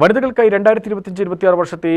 വനിതകൾക്കായി 2025-26 വർഷത്തെ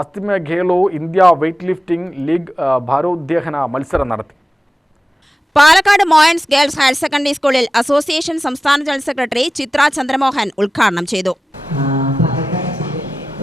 അസ്തിമ Khelo India weight lifting league ഭാരോദ്വഹന മത്സരം നടത്തി. Palakkad Moyans girls higher secondary സ്കൂളിൽ അസോസിയേഷൻ സംസ്ഥാന ജനറൽ സെക്രട്ടറി ചിത്ര ചന്ദ്രമോഹൻ ഉദ്ഘാടനം ചെയ്തു.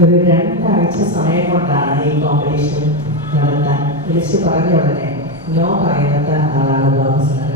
ഒരു 2 ആഴ്ച സമയം കൊണ്ടാണ് ഈ കോമ്പറ്റീഷൻ നടത്താൻ വിളിച്ചു പറഞ്ഞ ഉടനെ നോ പറയാത്ത ആളാണ് ബാബു സാർ.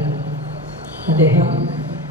അദ്ദേഹം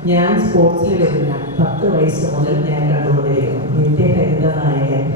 ഞാൻ സ്പോർട്സിൽ വരുന്ന 10 വയസ്സ് മുതൽ ഞാൻ കണ്ടുകൊണ്ടിരിക്കുന്നു. നിത്യഹരിത നായകൻ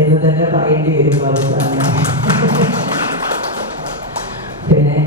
എന്ന് തന്നെ പറയേണ്ടി വരും ബാബു സാറിന്. പിന്നെ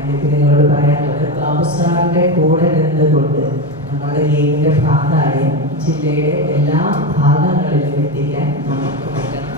എനിക്ക് നിങ്ങളോട് പറയാനുള്ളത്, ബാബു സാറിൻ്റെ കൂടെ നിന്നുകൊണ്ട് നമ്മുടെ ലീഗിൻ്റെ പ്രാധാന്യം ജില്ലയുടെ എല്ലാ ഭാഗങ്ങളിലും എത്തിക്കാൻ നമുക്ക് പറ്റണം.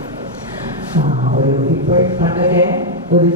ഇപ്പോൾ പണ്ടൊക്കെ ഒരു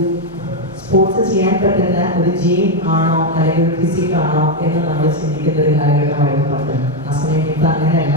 സ്പോർട്സ് ചെയ്യാൻ പറ്റുന്ന ഒരു ജീൻ ആണോ അല്ലെങ്കിൽ ഒരു ഫിസിക് ആണോ എന്ന് നമ്മൾ ചിന്തിക്കുന്ന ഒരു കാലഘട്ടമായിരുന്നു പണ്ട്. ആ സമയം ഇപ്പം അങ്ങനെയല്ല.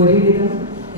ഒരുവിധം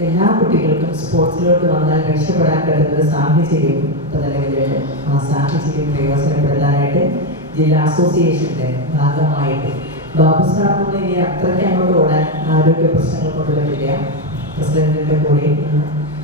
എല്ലാ കുട്ടികൾക്കും സ്പോർട്സിലോട്ട് വന്നാൽ രക്ഷപ്പെടാൻ പറ്റുന്ന ഒരു സാഹചര്യം ഇപ്പം നിലവിലുണ്ട്. ആ സാഹചര്യം പ്രയോജനപ്പെടുത്താനായിട്ട് ജില്ലാ അസോസിയേഷൻ്റെ ഭാഗമായിട്ട് ബാബു സാറിനൊന്നും ഇനി അത്രയ്ക്ക് അങ്ങോട്ട് ഓടാൻ ആരോഗ്യ പ്രശ്നങ്ങൾ കൊണ്ടുവരില്ല. പ്രസിഡന്റിൻ്റെ കൂടെ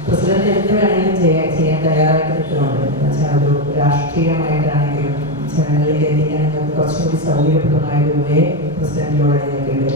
പ്രസിഡന്റ് എന്ത് വേണമെങ്കിലും ചെയ്യാൻ തയ്യാറായിട്ട് നിൽക്കുന്നുണ്ട്. എന്നുവെച്ചാൽ ഒരു രാഷ്ട്രീയമായിട്ടാണെങ്കിലും ജനങ്ങളിലേക്ക് എത്തിക്കാൻ നിങ്ങൾക്ക് കുറച്ചുകൂടി സൗകര്യപ്രദമായ ഒരു വേ പ്രസിഡന്റിലൂടെ നിങ്ങൾക്കുണ്ട്.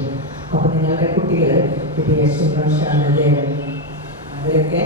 അപ്പോൾ നിങ്ങളുടെ കുട്ടികൾ ഇപ്പോൾ യശ്വൻ ഷാനദേവൻ അവരൊക്കെ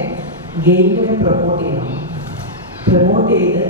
ഗെയിമിനെ പ്രൊമോട്ട് ചെയ്യണം. പ്രൊമോട്ട് ചെയ്ത്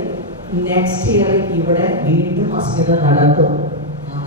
നെക്സ്റ്റ് ഇയർ ഇവിടെ വീണ്ടും അസ്മിത നടത്തും.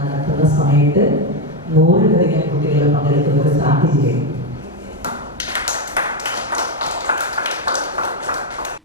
നടത്തുന്ന സമയത്ത് 100-ലധികം കുട്ടികൾ പങ്കെടുക്കുന്ന ഒരു സാഹചര്യം.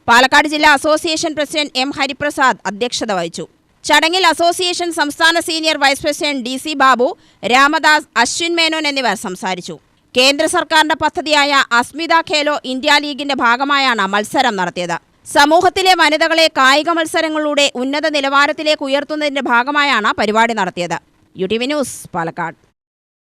പാലക്കാട് ജില്ലാ അസോസിയേഷൻ പ്രസിഡന്റ് എം ഹരിപ്രസാദ് അധ്യക്ഷത വഹിച്ചു. ചടങ്ങിൽ അസോസിയേഷൻ സംസ്ഥാന senior vice president DC Babu, Ramdas, Ashwin Menon എന്നിവർ സംസാരിച്ചു. കേന്ദ്ര സർക്കാരിന്റെ പദ്ധതിയായ അസ്മിത ഖേലോ ഇന്ത്യ ലീഗിന്റെ ഭാഗമായാണ് മത്സരം നടത്തിയത്. സമൂഹത്തിലെ വനിതകളെ കായിക മത്സരങ്ങളിലൂടെ ഉന്നത നിലവാരത്തിലേക്ക് ഉയർത്തുന്നതിന്റെ ഭാഗമായാണ് പരിപാടി നടത്തിയത്. UTV news, Palakkad.